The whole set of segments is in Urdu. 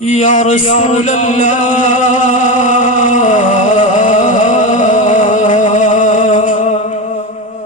یا رسول اللہ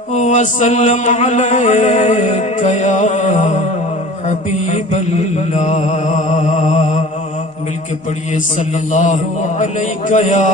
وسلم علیک یا حبیب اللہ، مل کے پڑھیے صلی اللہ علیک یا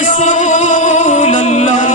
رسول اللہ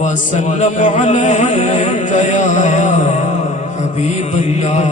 وسلم علیک یا حبیب اللہ،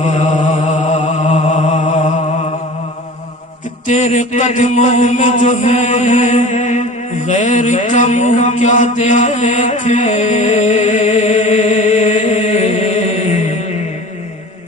کہ تیرے قدموں میں جو ہے غیر کا منہ کیا دیکھے،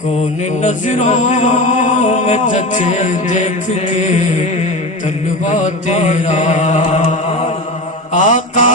کون نظروں میں جچے دیکھ کے طلبہ تیرا آقا،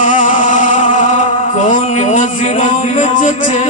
کون نظروں میں جچے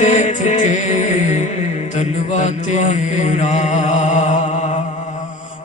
دیکھ کے طلبہ تیرا،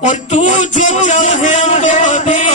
اور تو جو چاہے کبھی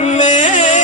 میرے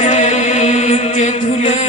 دل کے دھلے،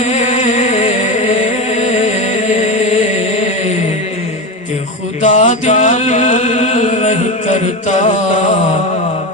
کہ خدا دل نہیں کرتا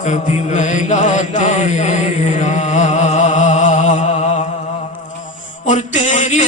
کبھی میلا تیرا، اور تیری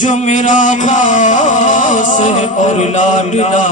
جو میرا خاص ہے اور لاڈلا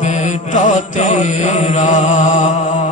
بیٹا تیرا،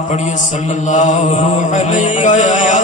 پڑھیے صلی اللہ علیہ یا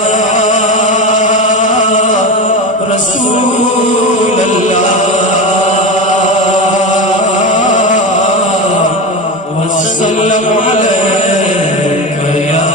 رسول اللہ وسلم علیہ یا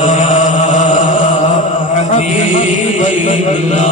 حبیب اللہ۔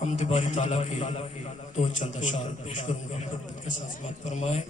حمد باری تعالیٰ کی دو چند اشعار پیش کروں گا، محبت کے ساتھ بات فرمائے۔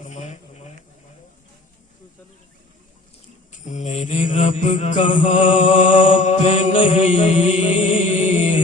میرے رب کہاں پہ نہیں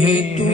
ہے تو،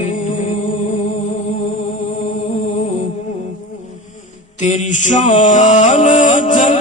تیری شان جل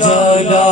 جلالہ،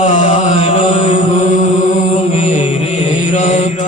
میرے رب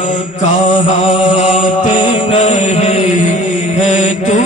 کہاں پہ نہیں ہے تو،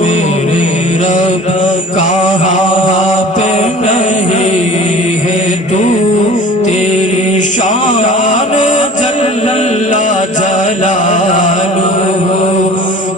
میرے رب کہاں پہ نہیں ہے تو، تیری شان جل جلالہ،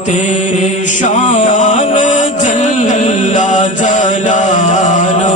تیری شان جل جلالہ،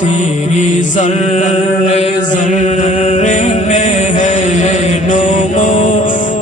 تیری ذرے ذرے میں ہے نمو،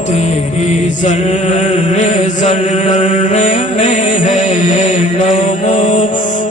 تیری ذرے ذرے میں ہے نمو،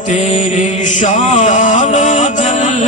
تیری شان جل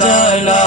جلالہ،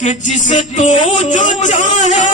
کہ جسے تو جو چاہے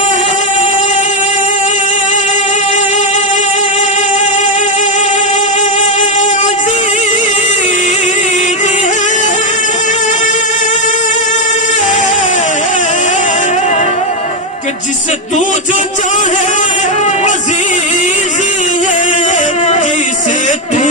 جسے تو جو چاہے عزیز ہے، جسے تو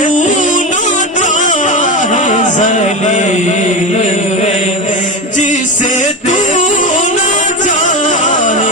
نہ چاہے ذلیل ہے، جسے تو نہ چاہے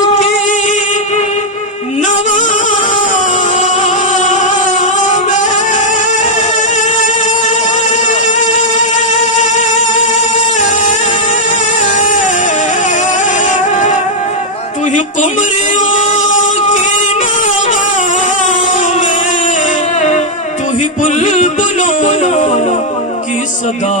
صدا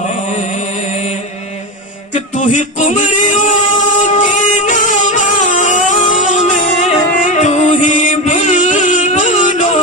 میں کہ تو ہی قمریوں کی نوا میں، تو ہی بلبلوں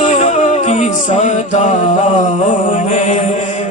کی صدا میں،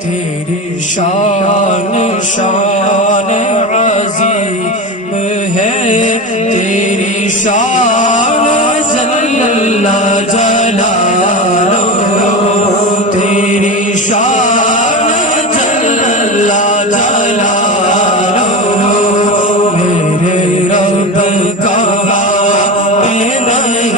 تیری شان شان عظیم ہے، تیری شان جل اللہ